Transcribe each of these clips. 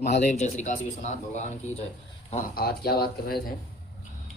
महादेव जय श्री काशी विश्वनाथ भगवान की जय। हाँ, आज क्या बात कर रहे थे?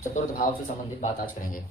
चतुर्थ भाव से संबंधित बात आज करेंगे।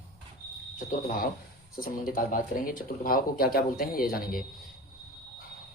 चतुर्थ भाव से संबंधित आज बात करेंगे। चतुर्थ भाव को क्या क्या बोलते हैं ये जानेंगे।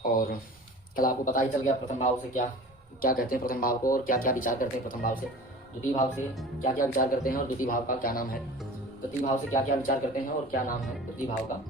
और कल आपको पता ही चल गया प्रथम भाव से क्या क्या कहते हैं, प्रथम भाव को, और क्या क्या विचार करते हैं प्रथम भाव से। द्वितीय भाव से क्या क्या विचार करते हैं और द्वितीय भाव का क्या नाम है। तृतीय भाव से क्या क्या विचार करते हैं और क्या नाम है तृतीय भाव का,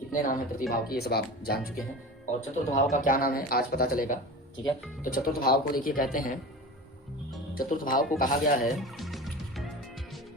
कितने नाम है तृतीय भाव की, ये सब आप जान चुके हैं। और चतुर्थ भाव का क्या नाम है आज पता चलेगा। ठीक है, तो चतुर्थ भाव को देखिए, कहते हैं चतुर्थ भाव को कहा गया है,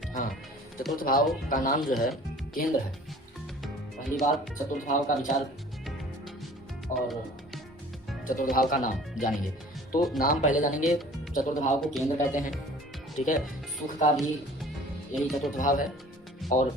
हाँ, चतुर्थ भाव का नाम जो है केंद्र है। पहली बात चतुर्थ भाव का विचार और चतुर्थ भाव का नाम जानेंगे। तो नाम पहले जानेंगे। चतुर्थ भाव को केंद्र कहते हैं। ठीक है, सुख का भी यही चतुर्थ भाव है, और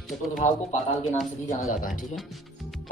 चतुर्थ भाव को पाताल के नाम से भी जाना जाता है। ठीक है,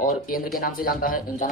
और केंद्र के नाम से जाना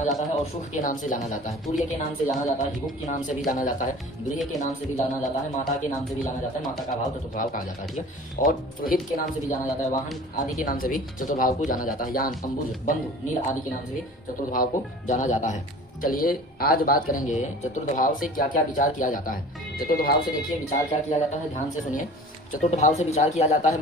जाता है, और सुख के नाम से जाना जाता है, तुर्य के नाम से जाना जाता है, हिगुक के नाम से भी जाना जाता है, गृह के नाम से भी जाना जाता है, माता के नाम से भी जाना जाता है, माता का भाव चतुर्थ भाव कहा जाता है। ठीक है, और सुहित के नाम से भी जाना जाता है, वाहन आदि के नाम से भी चतुर्थ भाव को जाना जाता है, यान, अंबुज, बंधु, नील आदि के नाम से भी चतुर्थ भाव को जाना जाता है। चलिए आज बात करेंगे चतुर्थ भाव से क्या क्या विचार किया जाता है। चतुर्थ भाव से देखिए विचार क्या किया जाता है, ध्यान से सुनिए। चतुर्थ भाव से विचार किया जाता है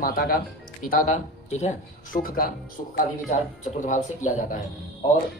माता का, पिता का, ठीक है, सुख का भी विचार चतुर्थ भाव से किया जाता है, और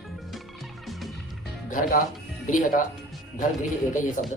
घर का, गृह का, घर गृह एक ही ये शब्द,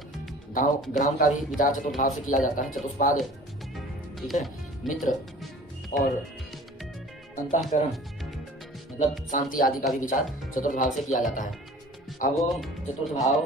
गांव ग्राम का भी विचार चतुर्थ भाव से किया जाता है, चतुष्पाद, ठीक है, मित्र और अंतःकरण मतलब शांति आदि का भी विचार चतुर्थ भाव से किया जाता है। अब चतुर्थ भाव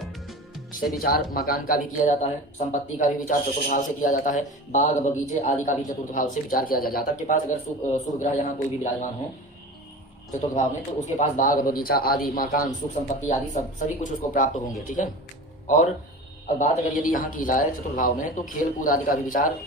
से विचार मकान का भी किया जाता है, संपत्ति का भी विचार चतुर्थ भाव से किया जाता है, बाग बगीचे आदि का भी चतुर्थ भाव से विचार किया जाता है। के पास अगर शुभ ग्रह यहाँ कोई भी विराजमान हो चतुर्थ भाव में, तो उसके पास बाग बगीचा आदि, मकान, सुख संपत्ति आदि सभी कुछ उसको प्राप्त होंगे। ठीक है, और अब बात अगर यदि यहाँ की जाए चतुर्थ भाव में, तो खेल कूद आदि का भी विचार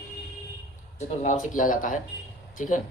चतुर्थ भाव से किया जाता है। ठीक है,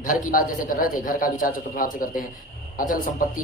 घर की बात जैसे कर रहे थे, घर का विचार चतुर्थ भाव से करते हैं। अचल संपत्ति,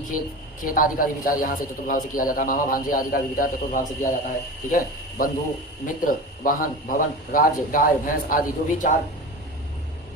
खेत आदि का भी विचार यहाँ से चतुर्थ भाव से किया जाता है। मामा भांजे आदि का भी विचार चतुर्थ भाव से किया जाता है। ठीक है, बंधु, मित्र, वाहन, भवन, राज्य, गाय, भैंस आदि जो भी चार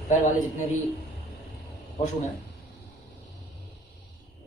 पैर वाले जितने भी पशु हैं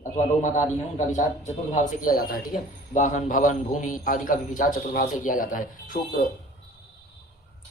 अथवा गौ माता आदि हैं, उनका विचार चतुर्थ भाव से किया जाता है। ठीक है, वाहन, भवन, भूमि आदि का भी विचार चतुर्थ भाव से किया जाता है।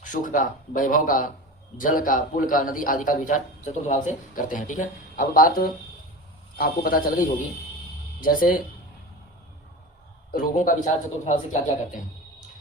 सुख का, वैभव का, जल का, पुल का, नदी आदि का विचार चतुर्थ भाव से करते हैं। ठीक है, अब बात आपको पता चल गई होगी, जैसे रोगों का विचार चतुर्थ भाव से क्या क्या करते हैं।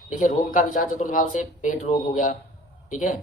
देखिए, रोग का विचार चतुर्थ भाव से पेट रोग हो गया। ठीक है,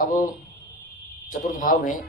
अब चतुर्थ भाव में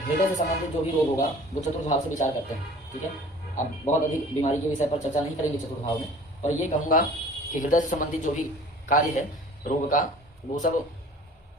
हृदय से संबंधित जो भी रोग होगा वो चतुर्थ भाव से विचार करते हैं। ठीक है, अब बहुत अधिक बीमारी के विषय पर चर्चा नहीं करेंगे चतुर्थ भाव में, पर ये कहूँगा कि हृदय से संबंधित जो भी कार्य है रोग का, वो सब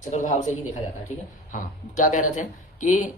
चतुर्थ भाव से ही देखा जाता है। ठीक है, हाँ, क्या कह रहे थे कि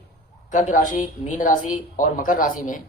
कर्क राशि, मीन राशि और मकर राशि में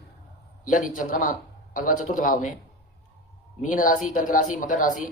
यदि चंद्रमा अथवा चतुर्थ भाव में मीन राशि, कर्क राशि, मकर राशि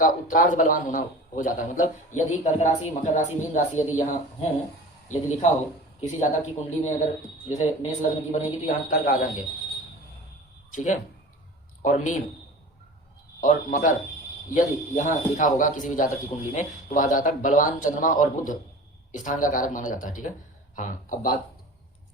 का उत्तरार्ध बलवान होना हो जाता है। मतलब यदि कर्क राशि, मकर राशि, मीन राशि यदि यहाँ हो, यदि लिखा हो किसी जातक की कुंडली में, अगर जैसे मेष लग्न की बनेगी तो यहाँ कर्क आ जाएंगे। ठीक है, और मीन और मकर यदि यहाँ लिखा होगा किसी भी जातक की कुंडली में, तो वह जातक बलवान चंद्रमा और बुध स्थान का कारक माना जाता है। ठीक है, हाँ, अब बात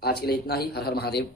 आज के लिए इतना ही। हर हर महादेव।